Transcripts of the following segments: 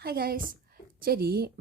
Hai guys, jadi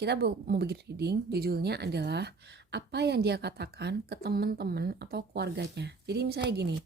kita mau bikin reading, judulnya adalah apa yang dia katakan ke teman-teman atau keluarganya. Jadi misalnya gini,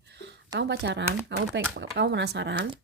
kamu pacaran, kamu penasaran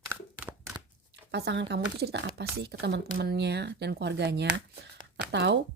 pasangan kamu tuh cerita apa sih ke teman-temannya dan keluarganya, atau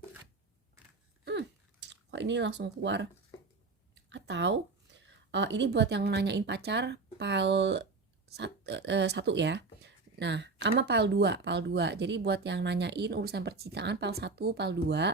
kok ini langsung keluar, atau ini buat yang nanyain pacar pal satu ya. Nah, sama PAL 2. Jadi buat yang nanyain urusan percintaan PAL 1, PAL 2.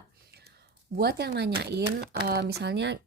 Buat yang nanyain misalnya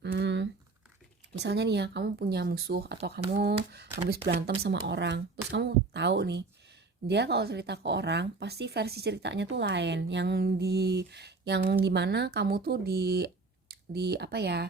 nih ya, kamu punya musuh atau kamu habis berantem sama orang. Terus kamu tahu nih, dia kalau cerita ke orang pasti versi ceritanya tuh lain. Yang dimana kamu tuh di apa ya?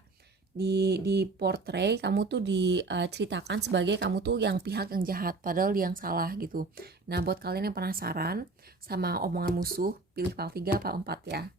Di portray kamu tuh diceritakan sebagai kamu tuh yang pihak yang jahat padahal dia yang salah gitu. Nah, buat kalian yang penasaran sama omongan musuh, pilih PAL 3 PAL 4 ya.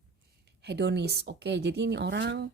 Hedonis. Oke, jadi ini orang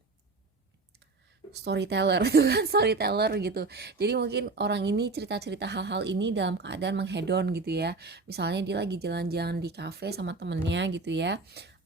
storyteller itu kan, storyteller gitu. Jadi mungkin orang ini cerita-cerita hal-hal ini dalam keadaan menghedon gitu ya. Misalnya dia lagi jalan-jalan di cafe sama temennya gitu ya.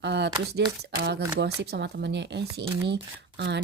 Terus dia ngegosip sama temennya, si ini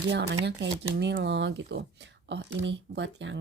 dia orangnya kayak gini loh gitu. Oh, ini buat yang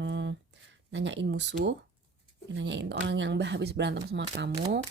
nanyain musuh, nanyain orang yang habis berantem sama kamu.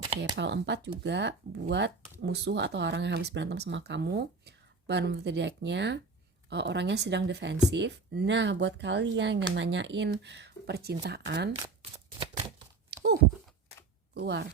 Oke, PAL 4 juga buat musuh atau orang yang habis berantem sama kamu. Bottom of the deck-nya orangnya sedang defensif. Nah, buat kalian yang nanyain percintaan, keluar.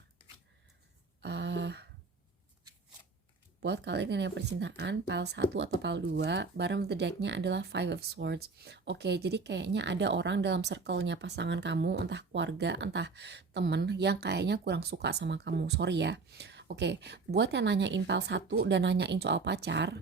Buat kalian yang percintaan PAL 1 atau PAL 2, bottom of the deck-nya adalah Five of Swords. Oke, jadi kayaknya ada orang dalam circle-nya pasangan kamu, entah keluarga, entah temen, yang kayaknya kurang suka sama kamu. Sorry ya. Oke, buat yang nanyain PAL 1 dan nanyain soal pacar,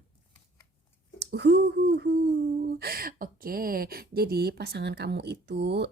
Oke, jadi pasangan kamu itu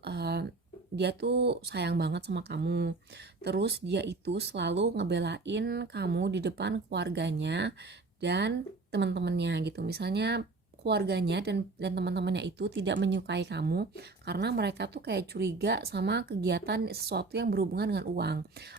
dia tuh sayang banget sama kamu. Terus dia itu selalu ngebelain kamu di depan keluarganya dan teman-temannya gitu. Misalnya keluarganya dan teman-temannya itu tidak menyukai kamu karena mereka tuh kayak curiga sama kegiatan sesuatu yang berhubungan dengan uang.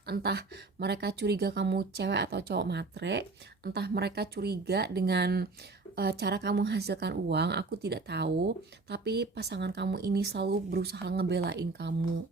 Entah mereka curiga kamu cewek atau cowok matre, entah mereka curiga dengan cara kamu menghasilkan uang, aku tidak tahu. Tapi pasangan kamu ini selalu berusaha ngebelain kamu.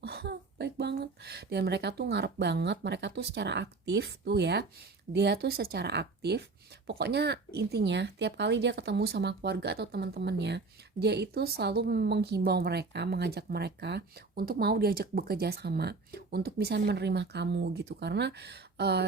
Baik banget. Dan mereka tuh ngarep banget, mereka tuh secara aktif tuh ya, dia tuh secara aktif. Pokoknya intinya tiap kali dia ketemu sama keluarga atau teman-temannya, dia itu selalu menghimbau mereka, mengajak mereka untuk mau diajak bekerja sama, untuk bisa menerima kamu gitu. Karena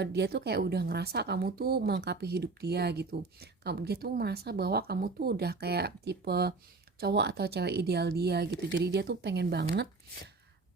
dia tuh kayak udah ngerasa kamu tuh melengkapi hidup dia gitu. Dia tuh merasa bahwa kamu tuh udah kayak tipe cowok atau cewek ideal dia gitu. Jadi dia tuh pengen banget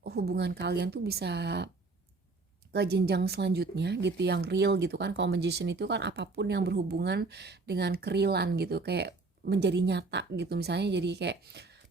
hubungan kalian tuh bisa ke jenjang selanjutnya gitu, yang real gitu kan. Kalau magician itu kan apapun yang berhubungan dengan kerealan gitu, kayak menjadi nyata gitu. Misalnya jadi kayak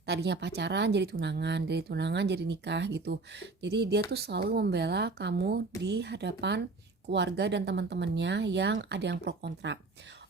tadinya pacaran jadi tunangan, dari tunangan jadi nikah gitu. Jadi dia tuh selalu membela kamu di hadapan keluarga dan teman-temannya yang ada yang pro kontra.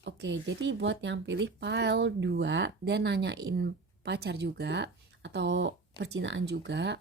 Oke, jadi buat yang pilih pile 2 dan nanyain pacar juga atau percintaan juga,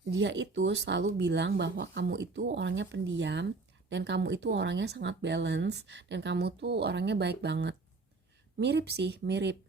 dia itu selalu bilang bahwa kamu itu orangnya pendiam dan kamu itu orangnya sangat balance dan kamu tuh orangnya baik banget. Mirip sih, mirip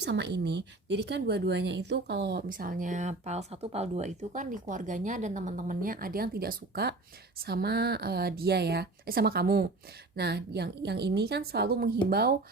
sama ini. Jadi kan dua-duanya itu kalau misalnya PAL 1 PAL 2 itu kan di keluarganya dan teman-temannya ada yang tidak suka sama dia ya, sama kamu. Nah, yang ini kan selalu menghimbau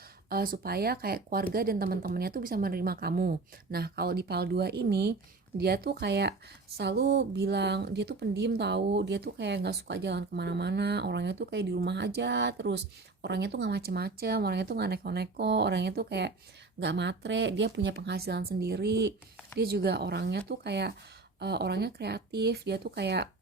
supaya kayak keluarga dan teman-temannya tuh bisa menerima kamu. Nah, kalau di PAL 2 ini dia tuh kayak selalu bilang dia tuh pendiam tahu, dia tuh kayak nggak suka jalan kemana-mana, orangnya tuh kayak di rumah aja terus, orangnya tuh nggak macem-macem, orangnya tuh nggak neko-neko, orangnya tuh kayak nggak matre, dia punya penghasilan sendiri, dia juga orangnya tuh kayak orangnya kreatif, dia tuh kayak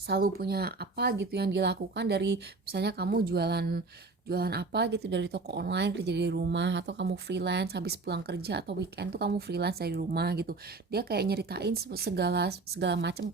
selalu punya apa gitu yang dilakukan. Dari misalnya kamu jualan jualan apa gitu dari toko online, kerja dari rumah, atau kamu freelance habis pulang kerja atau weekend tuh kamu freelance dari rumah gitu. Dia kayak nyeritain segala segala macam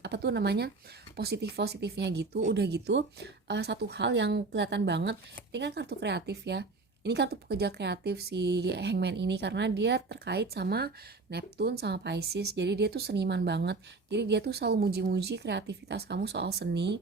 apa tuh namanya, positifnya gitu. Udah gitu satu hal yang kelihatan banget, ini kan kartu kreatif ya, Ini kartu pekerja kreatif si Hangman ini karena dia terkait sama Neptune sama Pisces. Jadi dia tuh seniman banget. Jadi dia tuh selalu muji-muji kreativitas kamu soal seni.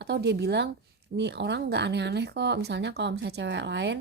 Atau dia bilang, nih orang nggak aneh-aneh kok. Misalnya kalau misalnya cewek lain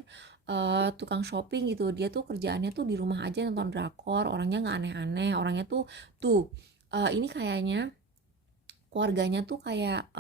tukang shopping gitu, dia tuh kerjaannya tuh di rumah aja nonton drakor, orangnya nggak aneh-aneh, orangnya tuh ini kayaknya keluarganya tuh kayak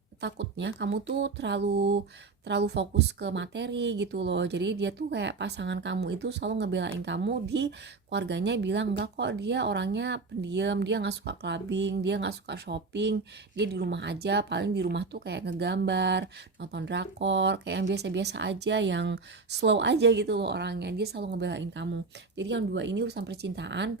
takutnya kamu tuh terlalu terlalu fokus ke materi gitu loh. Jadi dia tuh kayak pasangan kamu itu selalu ngebelain kamu di keluarganya, bilang enggak kok, dia orangnya pendiam, dia nggak suka clubbing, dia nggak suka shopping, dia di rumah aja, paling di rumah tuh kayak ngegambar, nonton drakor, kayak yang biasa-biasa aja, yang slow aja gitu loh orangnya. Dia selalu ngebelain kamu. Jadi yang dua ini urusan percintaan,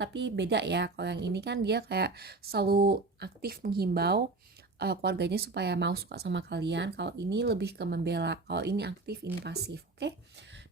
tapi beda ya. Kalau yang ini kan dia kayak selalu aktif menghimbau keluarganya supaya mau suka sama kalian. Kalau ini lebih ke membela, kalau ini aktif, ini pasif. Oke.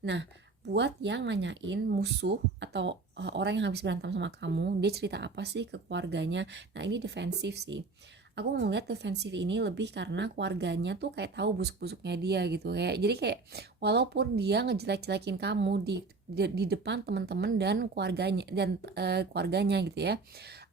Nah, buat yang nanyain musuh atau orang yang habis berantem sama kamu, dia cerita apa sih ke keluarganya. Nah, ini defensif sih. Aku ngeliat defensif ini lebih karena keluarganya tuh kayak tahu busuk-busuknya dia gitu, kayak jadi kayak walaupun dia ngejelek-jelekin kamu di depan teman-teman dan keluarganya gitu ya.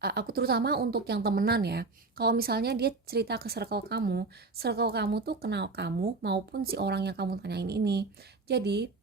Aku terutama untuk yang temenan ya, kalau misalnya dia cerita ke circle kamu tuh kenal kamu maupun si orang yang kamu tanyain ini. Jadi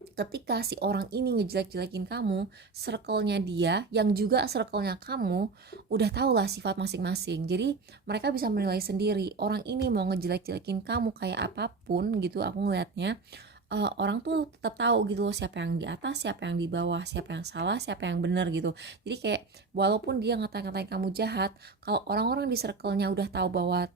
ketika si orang ini ngejelek-jelekin kamu, circle-nya dia yang juga circle-nya kamu udah tau lah sifat masing-masing. Jadi mereka bisa menilai sendiri orang ini mau ngejelek-jelekin kamu kayak apapun gitu. Aku ngelihatnya orang tuh tetap tahu gitu loh, siapa yang di atas, siapa yang di bawah, siapa yang salah, siapa yang benar gitu. Jadi kayak walaupun dia ngatain kamu jahat, kalau orang-orang di circle-nya udah tahu bahwa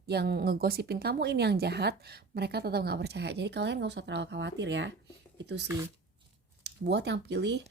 yang ngegosipin kamu ini yang jahat, mereka tetap nggak percaya. Jadi kalian nggak usah terlalu khawatir ya. Itu sih. Buat yang pilih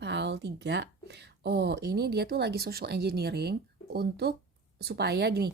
PAL 3, oh ini dia tuh lagi social engineering untuk supaya gini,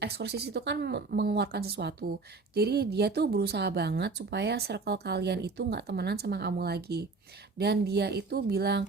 eksorsis itu kan mengeluarkan sesuatu, jadi dia tuh berusaha banget supaya circle kalian itu nggak temenan sama kamu lagi. Dan dia itu bilang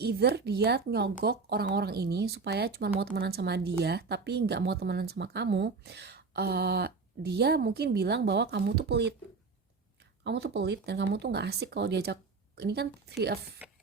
either dia nyogok orang-orang ini supaya cuma mau temenan sama dia tapi nggak mau temenan sama kamu. uh, Dia mungkin bilang bahwa kamu tuh pelit dan kamu tuh nggak asik kalau diajak. Ini kan Three of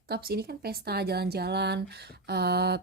Cups ini kan pesta jalan-jalan, uh,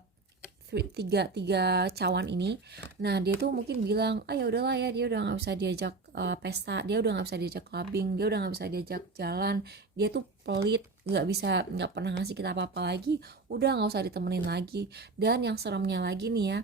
tiga tiga cawan ini. Nah dia tuh mungkin bilang, ya udahlah ya, dia udah nggak bisa diajak pesta, dia udah nggak bisa diajak clubbing, dia udah nggak bisa diajak jalan, dia tuh pelit, nggak pernah ngasih kita apa-apa lagi, udah nggak usah ditemenin lagi. Dan yang seremnya lagi nih ya,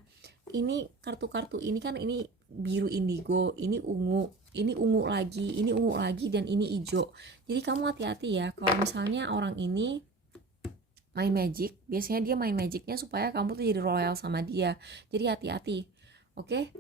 ini kartu-kartu ini kan, ini biru indigo, ini ungu lagi, dan ini hijau. Jadi kamu hati-hati ya kalau misalnya orang ini main magic. Biasanya dia main magicnya supaya kamu tuh jadi royal sama dia. Jadi hati-hati. Oke.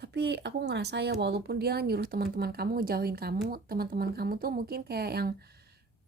Tapi aku ngerasa ya, walaupun dia nyuruh teman-teman kamu ngejauhin kamu, teman-teman kamu tuh mungkin kayak yang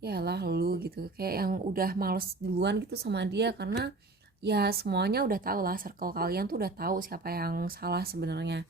ya lah lu gitu, kayak yang udah males duluan gitu sama dia, karena ya semuanya udah tahu lah, circle kalian tuh udah tahu siapa yang salah sebenarnya.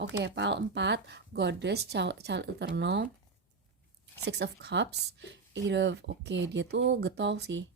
Oke, pile 4, Goddess, Child Eternal, Six of Cups, oke, dia tuh getol sih.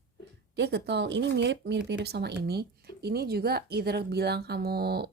Dia getol. Ini mirip sama ini juga either bilang kamu,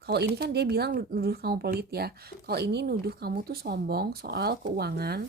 kalau ini kan dia bilang nuduh kamu pelit ya, kalau ini nuduh kamu tuh sombong soal keuangan.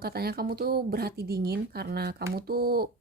Katanya kamu tuh berhati dingin karena kamu tuh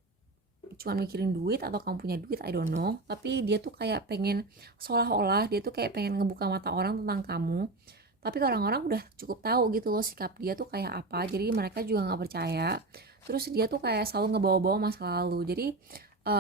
cuma mikirin duit, atau kamu punya duit, I don't know. Tapi dia tuh kayak pengen, seolah-olah dia tuh kayak pengen ngebuka mata orang tentang kamu, tapi orang-orang udah cukup tahu gitu loh sikap dia tuh kayak apa, jadi mereka juga nggak percaya. Terus dia tuh kayak selalu ngebawa-bawa masa lalu. Jadi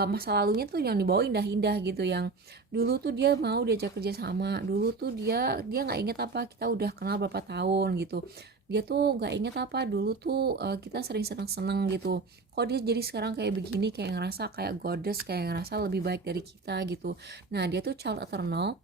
masa lalunya tuh yang dibawa indah-indah gitu, yang dulu tuh dia mau diajak kerja sama, dulu tuh dia nggak inget apa kita udah kenal berapa tahun gitu. Dia tuh nggak inget apa dulu tuh kita sering seneng-seneng gitu, kok dia jadi sekarang kayak begini, kayak ngerasa kayak goddess, kayak ngerasa lebih baik dari kita gitu. Nah dia tuh child eternal,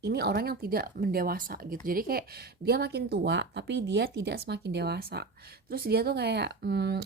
ini orang yang tidak mendewasa gitu. Jadi kayak dia makin tua tapi dia tidak semakin dewasa. Terus dia tuh kayak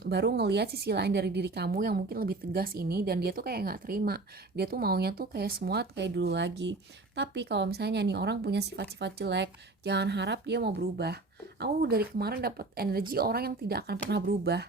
baru ngelihat sisi lain dari diri kamu yang mungkin lebih tegas ini, dan dia tuh kayak nggak terima. Dia tuh maunya tuh kayak semua kayak dulu lagi. Tapi kalau misalnya nih orang punya sifat-sifat jelek, jangan harap dia mau berubah. Aku dari kemarin dapat energi orang yang tidak akan pernah berubah,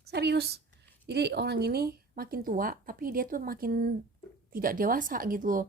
serius. Jadi orang ini makin tua tapi dia tuh makin tidak dewasa gitu loh.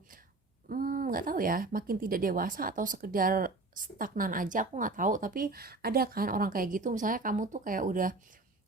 Nggak tahu ya, makin tidak dewasa atau sekedar stagnan aja, aku nggak tahu, tapi ada kan orang kayak gitu. Misalnya kamu tuh kayak udah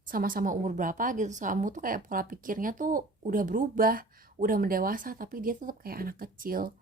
sama-sama umur berapa gitu, kamu tuh kayak pola pikirnya tuh udah berubah, udah mendewasa, tapi dia tetap kayak anak kecil.